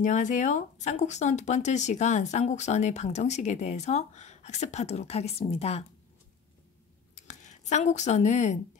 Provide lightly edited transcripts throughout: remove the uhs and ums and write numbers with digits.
안녕하세요. 쌍곡선 두 번째 시간 쌍곡선의 방정식에 대해서 학습하도록 하겠습니다. 쌍곡선은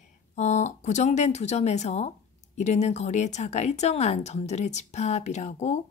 고정된 두 점에서 이르는 거리의 차가 일정한 점들의 집합이라고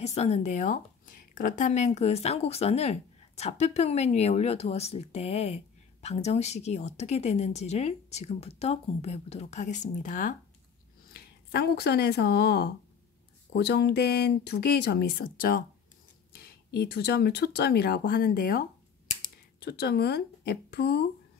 했었는데요. 그렇다면 그 쌍곡선을 좌표평면 위에 올려두었을 때 방정식이 어떻게 되는지를 지금부터 공부해 보도록 하겠습니다. 쌍곡선에서 고정된 두 개의 점이 있었죠. 이 두 점을 초점이라고 하는데요. 초점은 F'라고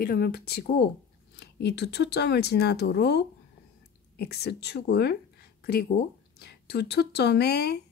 이름을 붙이고 이 두 초점을 지나도록 X축을 그리고 두 초점의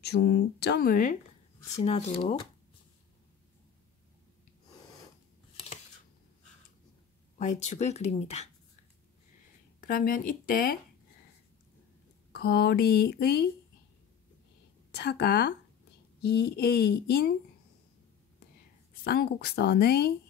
중점을 지나도록 Y축을 그립니다. 그러면 이때 거리의 차가 2a인 쌍곡선의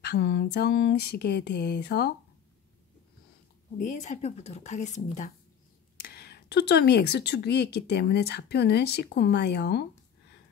방정식에 대해서 우리 살펴보도록 하겠습니다. 초점이 X축 위에 있기 때문에 좌표는 C, 0,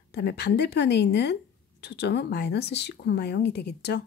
그 다음에 반대편에 있는 초점은 마이너스 C, 0이 되겠죠.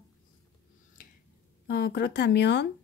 그렇다면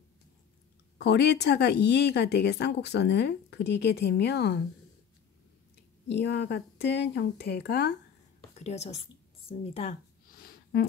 거리의 차가 2a가 되게 쌍곡선을 그리게 되면 이와 같은 형태가 그려졌습니다.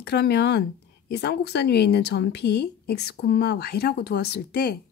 그러면 이 쌍곡선 위에 있는 점 P, X, Y라고 두었을 때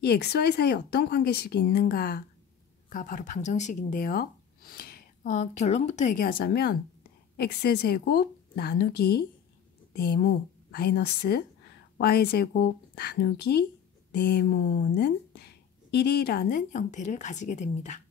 이 X, Y 사이에 어떤 관계식이 있는가가 바로 방정식인데요. 결론부터 얘기하자면 X제곱 나누기 네모 마이너스 Y제곱 나누기 네모는 1이라는 형태를 가지게 됩니다.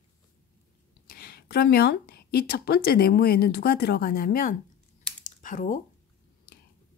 그러면 이 첫 번째 네모에는 누가 들어가냐면 바로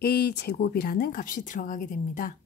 A제곱이라는 값이 들어가게 됩니다.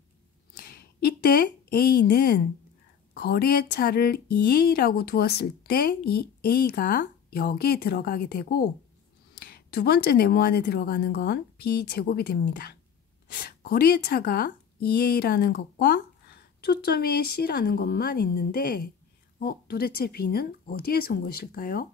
이때 A는 거리의 차를 2A라고 두었을 때 이 A가 여기에 들어가게 되고 두 번째 네모 안에 들어가는 건 B제곱이 됩니다. 거리의 차가 2A라는 것과 초점이 C라는 것만 있는데 도대체 B는 어디에서 온 것일까요?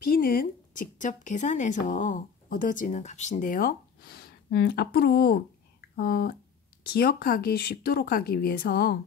B는 직접 계산해서 얻어지는 값인데요. 앞으로 기억하기 쉽도록 하기 위해서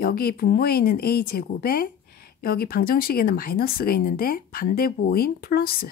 여기 분모에 있는 A제곱에 여기 방정식에는 마이너스가 있는데 반대부호인 플러스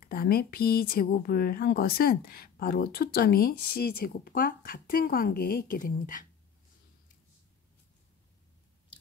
그 다음에 B제곱을 한 것은 바로 초점이 C제곱과 같은 관계에 있게 됩니다.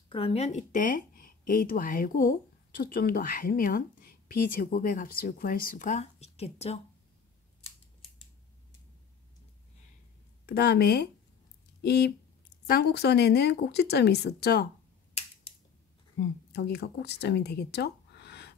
그러면 이때 A도 알고 초점도 알면 B제곱의 값을 구할 수가 있겠죠. 그 다음에 이 쌍곡선에는 꼭지점이 있었죠. 여기가 꼭지점이 되겠죠.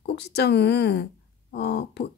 꼭지점은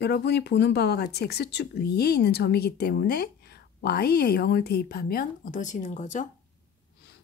여러분이 보는 바와 같이 X축 위에 있는 점이기 때문에 Y에 0을 대입하면 얻어지는 거죠.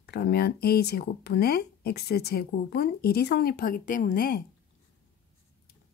그러면 A제곱분의 X제곱은 1이 성립하기 때문에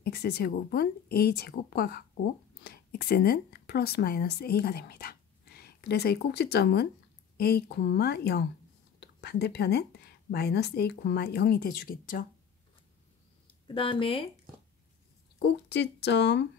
X제곱은 A제곱과 같고 X는 플러스 마이너스 A가 됩니다. 그래서 이 꼭지점은 A, 0 반대편엔 마이너스 A, 0이 돼주겠죠. 그 다음에 꼭지점,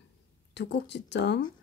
두 꼭지점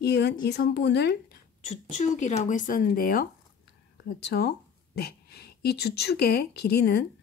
이은 이 선분을 주축이라고 했었는데요. 그렇죠? 네, 이 주축의 길이는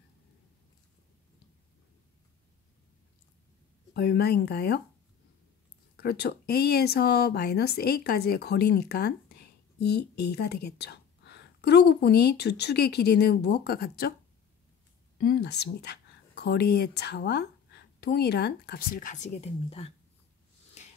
얼마인가요? 그렇죠. A에서 마이너스 A까지의 거리니까 2A가 되겠죠. 그러고 보니 주축의 길이는 무엇과 같죠? 맞습니다. 거리의 차와 동일한 값을 가지게 됩니다.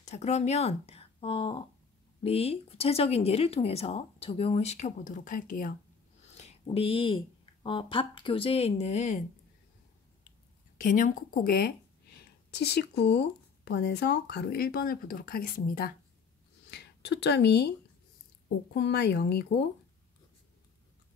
자, 그러면 우리 구체적인 예를 통해서 적용을 시켜보도록 할게요. 우리 밥 교재에 있는 개념 콕콕의 79번에서 가로 1번을 보도록 하겠습니다. 초점이 5,0이고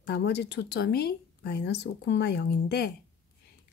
나머지 초점이 마이너스 5,0인데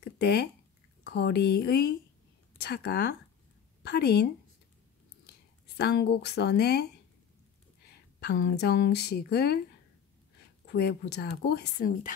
그때 거리의 차가 8인 쌍곡선의 방정식을 구해보자고 했습니다.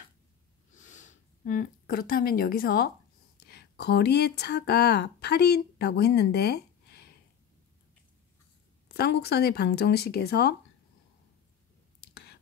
그렇다면 여기서 거리의 차가 8이라고 했는데 쌍곡선의 방정식에서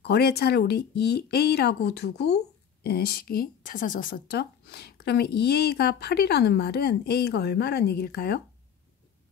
거리의 차를 우리 2a라고 두고 식이 찾아졌었죠. 그러면 2a가 8이라는 말은 a가 얼마란 얘기일까요?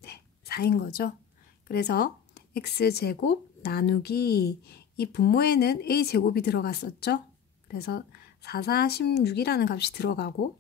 네, 4인 거죠. 그래서 x제곱 나누기 이 분모에는 a제곱이 들어갔었죠. 그래서 4, 4, 16이라는 값이 들어가고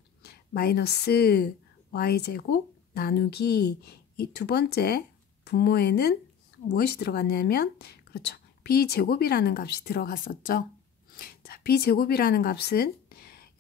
마이너스 y제곱 나누기 이 두 번째 분모에는 무엇이 들어갔냐면 그렇죠. b제곱이라는 값이 들어갔었죠. 자, b제곱이라는 값은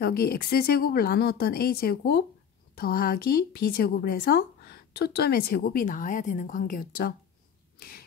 여기 x제곱을 나누었던 a제곱 더하기 b제곱을 해서 초점의 제곱이 나와야 되는 관계였죠.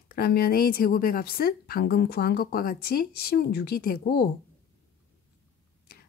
그러면 a제곱의 값은 방금 구한 것과 같이 16이 되고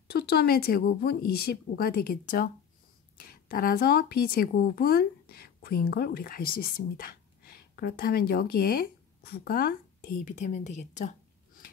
초점의 제곱은 25가 되겠죠. 따라서 b제곱은 9인 걸 우리가 알 수 있습니다. 그렇다면 여기에 9가 대입이 되면 되겠죠.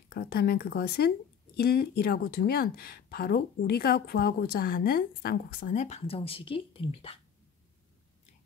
그렇다면 그것은 1이라고 두면 바로 우리가 구하고자 하는 쌍곡선의 방정식이 됩니다.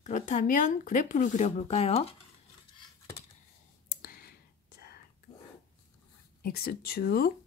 그렇다면 그래프를 그려볼까요? 자, X축,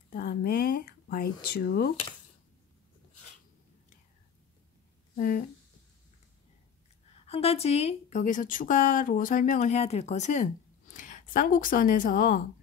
그 다음에 Y축, 한 가지 여기서 추가로 설명을 해야 될 것은 쌍곡선에서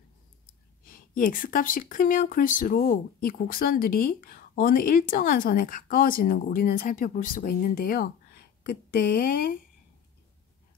이 x값이 크면 클수록 이 곡선들이 어느 일정한 선에 가까워지는 거 우리는 살펴볼 수가 있는데요. 그때에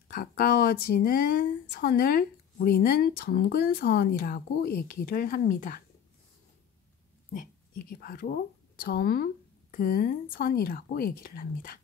가까워지는 선을 우리는 점근선이라고 얘기를 합니다. 네, 이게 바로 점근선이라고 얘기를 합니다.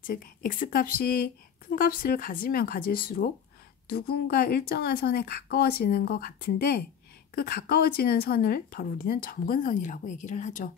즉 x값이 큰 값을 가지면 가질수록 누군가 일정한 선에 가까워지는 것 같은데 그 가까워지는 선을 바로 우리는 점근선이라고 얘기를 하죠.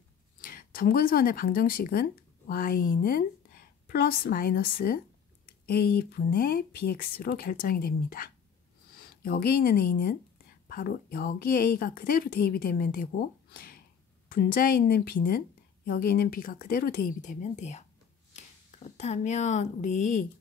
점근선의 방정식은 y는 플러스 마이너스 a분의 bx로 결정이 됩니다. 여기 있는 a는 바로 여기 a가 그대로 대입이 되면 되고 분자에 있는 b는 여기 있는 b가 그대로 대입이 되면 돼요. 그렇다면 우리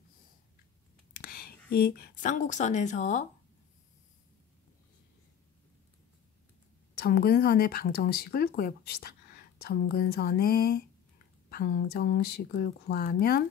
이 쌍곡선에서 점근선의 방정식을 구해봅시다. 점근선의 방정식을 구하면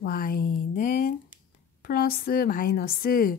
y는 플러스 마이너스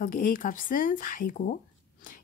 여기 a 값은 4이고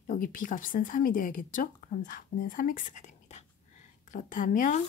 여기 b 값은 3이 되어야겠죠? 그럼 4분의 3x가 됩니다. 그렇다면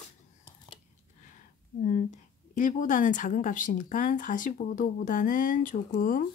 1보다는 작은 값이니까 45도보다는 조금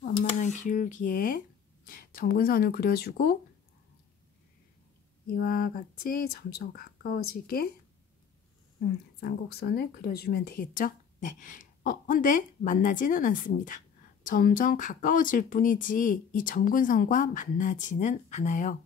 완만한 기울기에 점근선을 그려주고 이와 같이 점점 가까워지게 쌍곡선을 그려주면 되겠죠? 네. 근데 만나지는 않습니다. 점점 가까워질 뿐이지 이 점근선과 만나지는 않아요.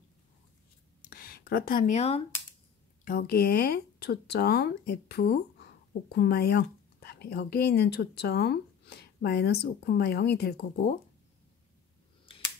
그렇다면 여기에 초점 f 5,0 그다음에 여기에 있는 초점 마이너스 5,0이 될 거고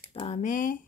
그 다음에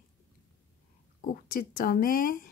꼭지점의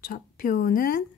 좌표는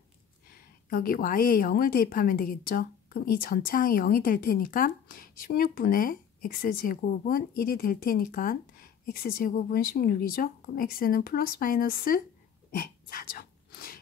여기 y에 0을 대입하면 되겠죠. 그럼 이 전체 항이 0이 될 테니까 16분의 x제곱은 1이 될 테니까 x제곱은 16이죠. 그럼 x는 플러스 마이너스 4죠.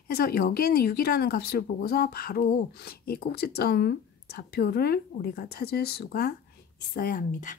그래서 여기에는 6이라는 값을 보고서 바로 이 꼭지점 좌표를 우리가 찾을 수가 있어야 합니다.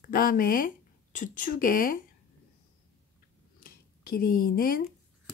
그 다음에 주축의 길이는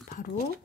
바로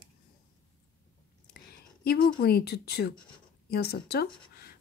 이 부분이 주축이었었죠.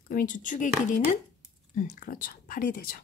그럼 이 주축의 길이는 그렇죠. 8이 되죠.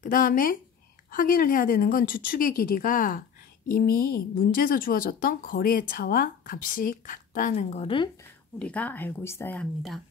그 다음에 확인을 해야 되는 건 주축의 길이가 이미 문제에서 주어졌던 거리의 차와 값이 같다는 거를 우리가 알고 있어야 합니다.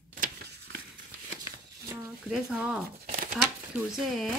그래서 각 교재에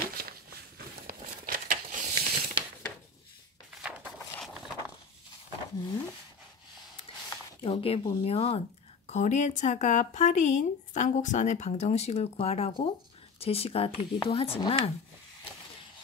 여기에 보면 거리의 차가 8인 쌍곡선의 방정식을 구하라고 제시가 되기도 하지만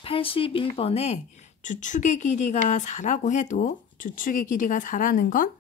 81번에 주축의 길이가 4라고 해도 주축의 길이가 4라는 건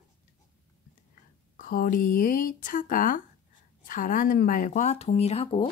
거리의 차가 4라는 말과 동일하고,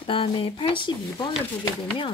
그 다음에 82번을 보게 되면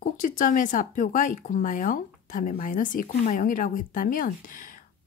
꼭지점의 좌표가 2,0, 그 다음에 마이너스 2,0이라고 했다면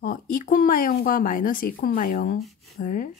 2,0과 마이너스 2,0을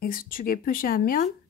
x축에 표시하면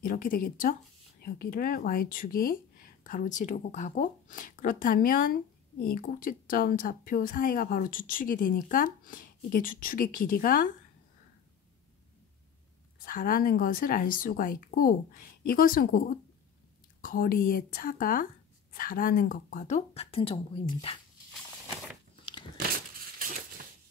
이렇게 되겠죠? 여기를 y축이 가로지르고 가고, 그렇다면 이 꼭지점 좌표 사이가 바로 주축이 되니까 이게 주축의 길이가 4라는 것을 알 수가 있고, 이것은 곧 거리의 차가 4라는 것과도 같은 정보입니다.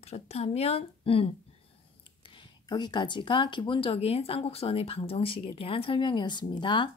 그렇다면 여기까지가 기본적인 쌍곡선의 방정식에 대한 설명이었습니다.